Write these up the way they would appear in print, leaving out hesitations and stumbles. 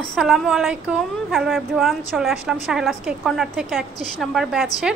আসসালামু আলাইকুম, hello everyone. চলে আসলাম শাহেলাস কেক কর্নার থেকে 31 নম্বর ব্যাচের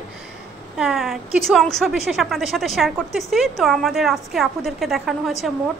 কিছু অংশ বিশেষ আপনাদের সাথে শেয়ার করতেছি। তো আমাদের আজকে আপুদেরকে দেখানো হয়েছে মোট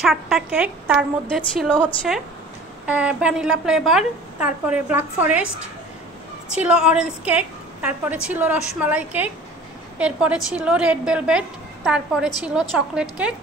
60টা কেক। তার মধ্যে ছিল হচ্ছে ভ্যানিলা ফ্লেভার, তারপরে ব্ল্যাক ফরেস্ট, ছিল অরেঞ্জ কেক, তারপরে ছিল রসমালাই কেক, এরপরে ছিল রেড ভেলভেট, তারপরে ছিল চকলেট কেক,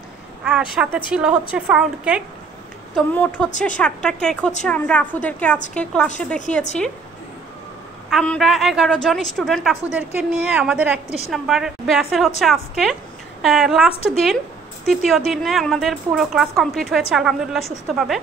আর সাথে ছিল হচ্ছে ফাউন্ড কেক। তো মোট হচ্ছে 60টা কেক হচ্ছে আমরা আফুদেরকে আজকে ক্লাসে দেখিয়েছি। আমরা 11 জন স্টুডেন্ট আফুদেরকে নিয়ে আমাদের 31 নম্বর ব্যাচের হচ্ছে আজকে লাস্ট দিন, তৃতীয় দিনে আমাদের পুরো ক্লাস কমপ্লিট হয়েছে আলহামদুলিল্লাহ সুস্থভাবে।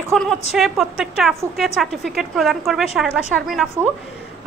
এখন হচ্ছে প্রত্যেকটা আফুকে সার্টিফিকেট প্রদান করবে শাহেলা শারমিন আফু।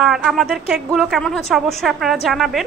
আর আমাদের কেকগুলো কেমন হয়েছে অবশ্যই আপনারা জানাবেন।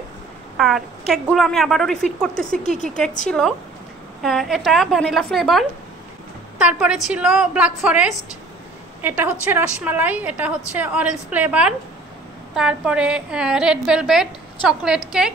আর কেকগুলো আমি আবারও রিপিট করতেছি কী কী কেক ছিল। এটা ভ্যানিলা ফ্লেভার, তারপরে ছিল ব্ল্যাক ফরেস্ট, এটা হচ্ছে রসমালাই, এটা হচ্ছে অরেঞ্জ ফ্লেভার, তারপরে red velvet, chocolate cake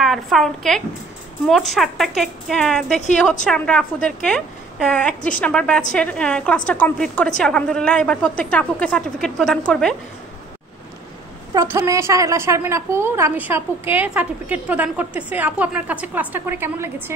are found cake. মোট 60টা কেক দেখিয়ে হচ্ছে আমরা আপুদেরকে 31 নম্বর ব্যাচের ক্লাসটা কমপ্লিট করেছি আলহামদুলিল্লাহ। এবার প্রত্যেকটা আপুকে সার্টিফিকেট প্রদান করবে। প্রথমে শাহেলা শারমিন আপু রামিশা আপুকে সার্টিফিকেট প্রদান করতেছে। আপু, আপনার কাছে ক্লাসটা করে কেমন লেগেছে?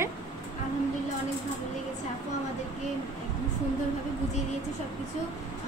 আলহামদুলিল্লাহ অনেক ভালো লেগেছে। আপু আমাদেরকে একদম সুন্দরভাবে বুঝিয়ে দিয়েছে সবকিছু,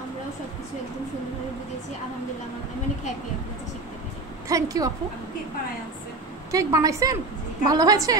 আমরাও সবকিছু একদম সুন্দরভাবে বুঝিয়েছি। আলহামদুলিল্লাহ আমি অনেক হ্যাপি আপনার কাছে শিখতে পেরে। থ্যাংক ইউ আপু। কেক বানাইছেন? ভালো হয়েছে?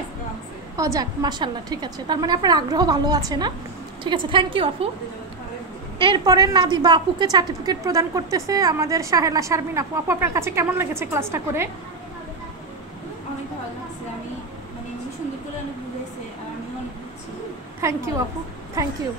ও যাক, মাশাআল্লাহ, ঠিক আছে। তার মানে আপনার আগ্রহ ভালো আছে না? ঠিক আছে, থ্যাংক ইউ আপু। এরপরে নাদিবা আপুকে সার্টিফিকেট প্রদান করতেছে আমাদের শাহেলা শারমিন আপু। আপু, আপনার কাছে কেমন লেগেছে ক্লাসটা করে? অনেক ভালো লাগছে, আমি মানে সুন্দর করে অনেক বুঝেছে আর আমি অনেক বুঝছি। থ্যাংক ইউ আপু, থ্যাংক ইউ।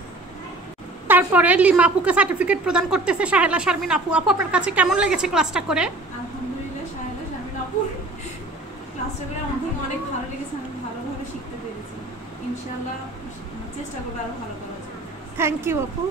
তারপরে লিমা আপুকে সার্টিফিকেট প্রদান করতেছে শাহেলা শারমিন আপু। আপু, আপনার কাছে কেমন লেগেছে ক্লাসটা করে? আলহামদুলিল্লাহ শাহেলা শারমিন আপু ক্লাসটা করে আমাদের অনেক ভালো লেগেছে, আমি ভালোভাবে শিখতে পেরেছি। ইনশাআল্লাহ চেষ্টা করবো আরো ভালো করার জন্য। থ্যাংক ইউ আপু।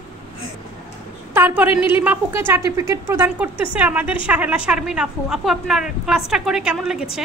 তারপরে নীলিমা আপুকে সার্টিফিকেট প্রদান করতেছে আমাদের শাহেলা শারমিন আপু। আপু, আপনার ক্লাসটা করে কেমন লেগেছে?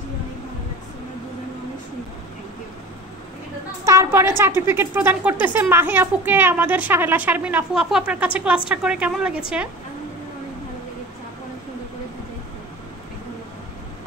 জি অনেক ভালো লাগছে, আমার দুজন অনেক সুন্দর। তারপরে সার্টিফিকেট প্রদান করতেছে মাহি আপুকে আমাদের শাহেলা শারমিন আপু। আপু, আপনার কাছে ক্লাসটা করে কেমন লেগেছে? আলহামদুলিল্লাহ অনেক ভালো লেগেছে, আপু অনেক সুন্দর করে বুঝাইছে।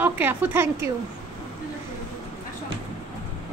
ওকে আপু, থ্যাংক ইউ।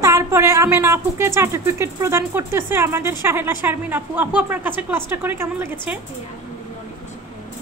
তারপরে আমেনা আপুকে সার্টিফিকেট প্রদান করতেছে আমাদের শাহেলা শারমিন আপু। আপু, আপনার কাছে ক্লাসটা করে কেমন লেগেছে? আলহামদুলিল্লাহ অনেক খুশি হয়েছি।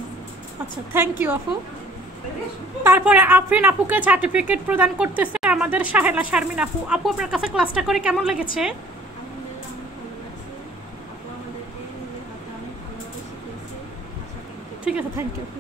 আচ্ছা, থ্যাংক ইউ আপু। তারপরে আফরিন আপুকে সার্টিফিকেট প্রদান করতেছে আমাদের শাহেলা শারমিন আপু। আপু, আপনার কাছে ক্লাসটা করে কেমন লেগেছে? আলহামদুলিল্লাহ অনেক ভালো লাগছে, আপু আমাদেরকে নিজের হাতে অনেক ভালোভাবে শিখিয়েছে। ঠিক আছে, থ্যাংক ইউ আপু।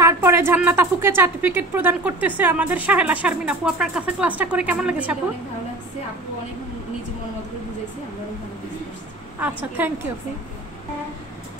তারপরে জান্নাত আপুকে সার্টিফিকেট প্রদান করতেছে আমাদের শাহেলা শারমিন আপু। আপনার কাছে ক্লাসটা করে কেমন লেগেছে আপু? অনেক ভালো লাগছে, আপু অনেক নিজে মন মতো করে বুঝেছে, আমরা অনেক ভালো বুঝতে পারছি। আচ্ছা, থ্যাংক ইউ আপু।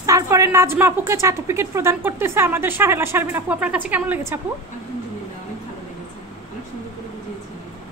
তারপরে নাজমা আপুকে সার্টিফিকেট প্রদান করতেছে আমাদের শাহেলা শারমিন আপু। আপনার কাছে কেমন লেগেছে আপু? আলহামদুলিল্লাহ অনেক ভালো লেগেছে, অনেক সুন্দর করে বুঝিয়েছি।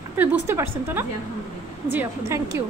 আপনি বুঝতে পারছেন তো না? জি আলহামদুলিল্লাহ। জি আপু, থ্যাংক ইউ,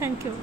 থ্যাংক ইউ।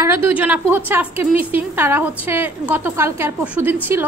আরও দুইজন আপু হচ্ছে আজকে মিসিং। তারা হচ্ছে গতকালকে আর পরশুদিন ছিল,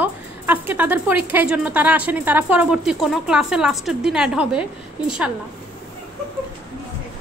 আজকে তাদের পরীক্ষার জন্য তারা আসেনি। তারা পরবর্তী কোনো ক্লাসে লাস্টের দিন অ্যাড হবে ইনশাল্লাহ।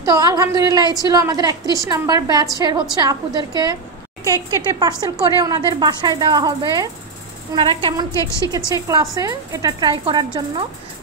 তো আলহামদুলিল্লাহ এই ছিল আমাদের 31 নাম্বার ব্যাচের হচ্ছে আপুদেরকে কেক কেটে পার্সেল করে ওনাদের বাসায় দেওয়া হবে। ওনারা কেমন কেক শিখেছে ক্লাসে এটা ট্রাই করার জন্য।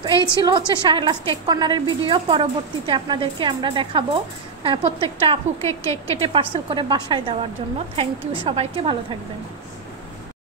তো এই ছিল হচ্ছে শাহেলাস কেক কর্নারের ভিডিও। পরবর্তীতে আপনাদেরকে আমরা দেখাবো প্রত্যেকটা আপুকে কেক কেটে পার্সেল করে বাসায় দেওয়ার জন্য। থ্যাংক ইউ সবাইকে, ভালো থাকবেন।